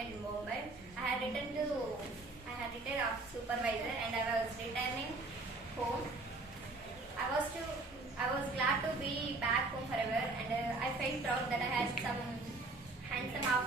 in Mumbai. I had returned as supervisor and I was returning home. I was to I was glad to be back home forever, and I felt proud that I had some handsome of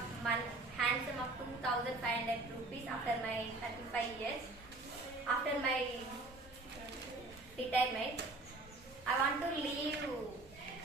handsome of 2,500 rupees after my 35 years. After my retirement, I want to live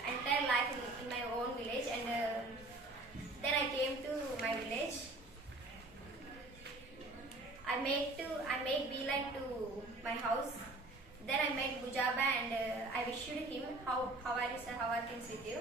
entire life in my own village, and then I came to my village. I made beeline to my house. Then I met Bujaba and I wished him, how are you sir, how are things with you?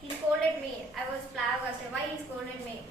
He scolded me. I was flabbergasted. Why he scolded me?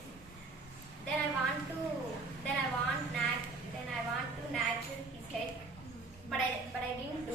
Then I want to nag his head, but I didn't do,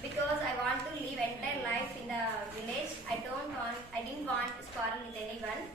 because I want to live entire life in the village. I didn't want to quarrel with anyone.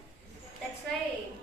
That's why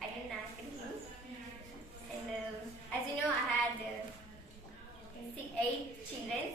I didn't nag him. And as you know, I had 8 children,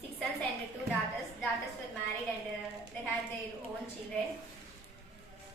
6 sons and 2 daughters. Daughters were married and they had their own children.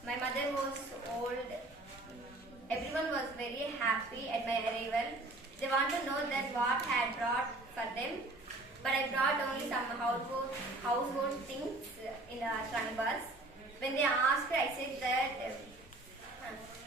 My mother was old. Everyone was very happy at my arrival. They want to know that what I had brought for them, but I brought only some household things in the trunks. When they asked, I said that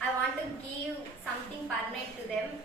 I want to give something permanent to them.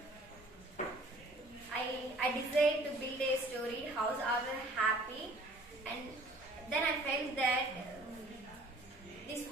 I decided to build a story house. I was happy, and then I felt that this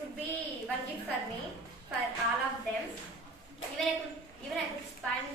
would be one gift for me, for all of them. Even I could spend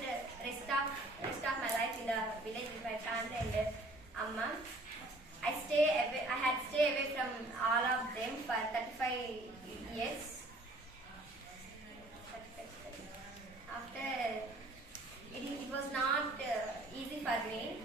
rest of my life in the village with my family and Amma. I had stayed away from all of them for 35 years. After it was not easy for me.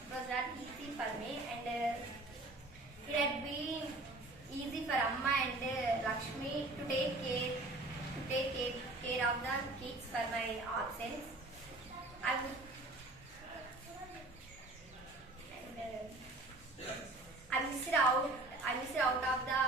It was not easy for me, and it had been easy for Amma and Lakshmi to take care of the kids for my absence. I missed out of the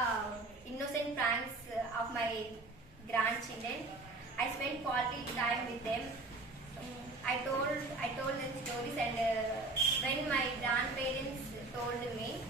innocent pranks of my grandchildren. I spent quality time with them. I told them stories, and when my grandparents told me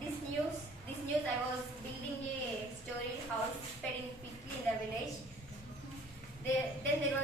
this news, I was building a story house, spreading quickly in the village. Then there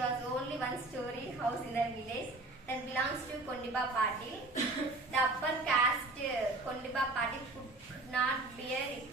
was only one story house in the village that belongs to Kondiba party. The upper caste Kondiba party could not bear it.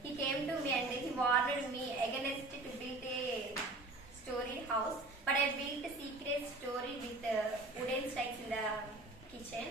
He came to me and he warned me against to build a story house, but I built a secret story with wooden stakes in the kitchen.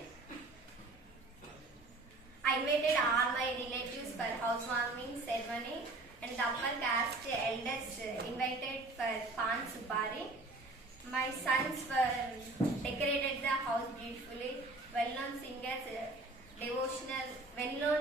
I invited all my relatives for housewarming ceremony, and the upper caste elders invited for pan supari. My sons were decorated the house beautifully. Well-known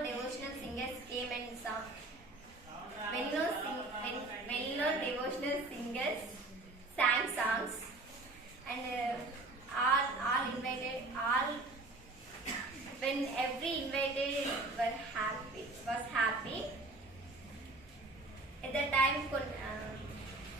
devotional singers came and sang. Well-known devotional singers sang songs, and when every invited was happy. At the time,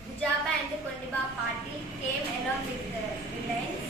Bujaba and the Kondiba party came along with the villains.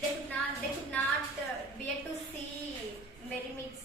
They could not bear to see merrymaidens.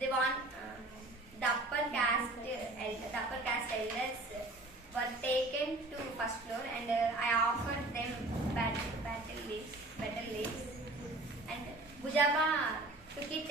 They want the upper caste elders were taken to first floor, and I offered them battle leaves, and Bujaba took it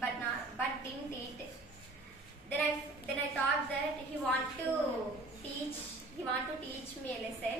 but didn't eat. Then I thought that he want to teach me a lesson.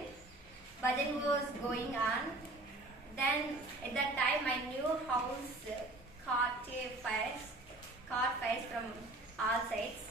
Bhajan was going on. Then at that time my new house caught fires from all sides.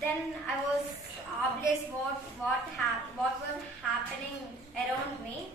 Then I was oblivious what was happening around me.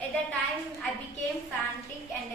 At that time I became frantic, and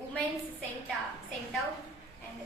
women sent out, and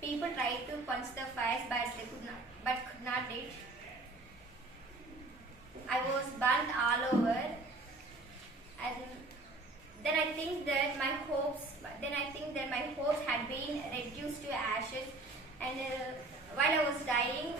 people tried to quench the fires, but but could not did. I was burnt all over, and then I think that my hopes had been reduced to ashes. And while I was dying,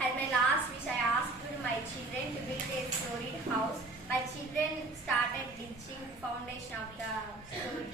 as my last wish, I asked my children to build a storied house. My children started ditching the foundation of the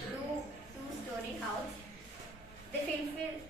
two-story house. They fulfilled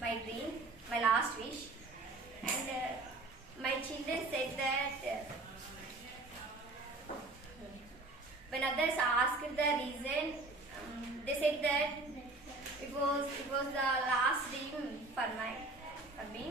my dream, my last wish. And my children said that when others asked the reason, they said that it was the last dream for me.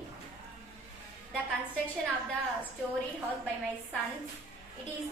The construction of the story house by my sons. It is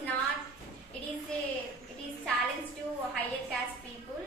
challenge to higher caste people,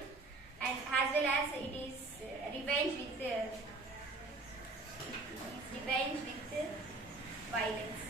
and as well as it is revenge with violence.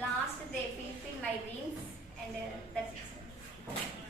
Last, they fulfill my dreams, and that's it.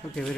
Okay, very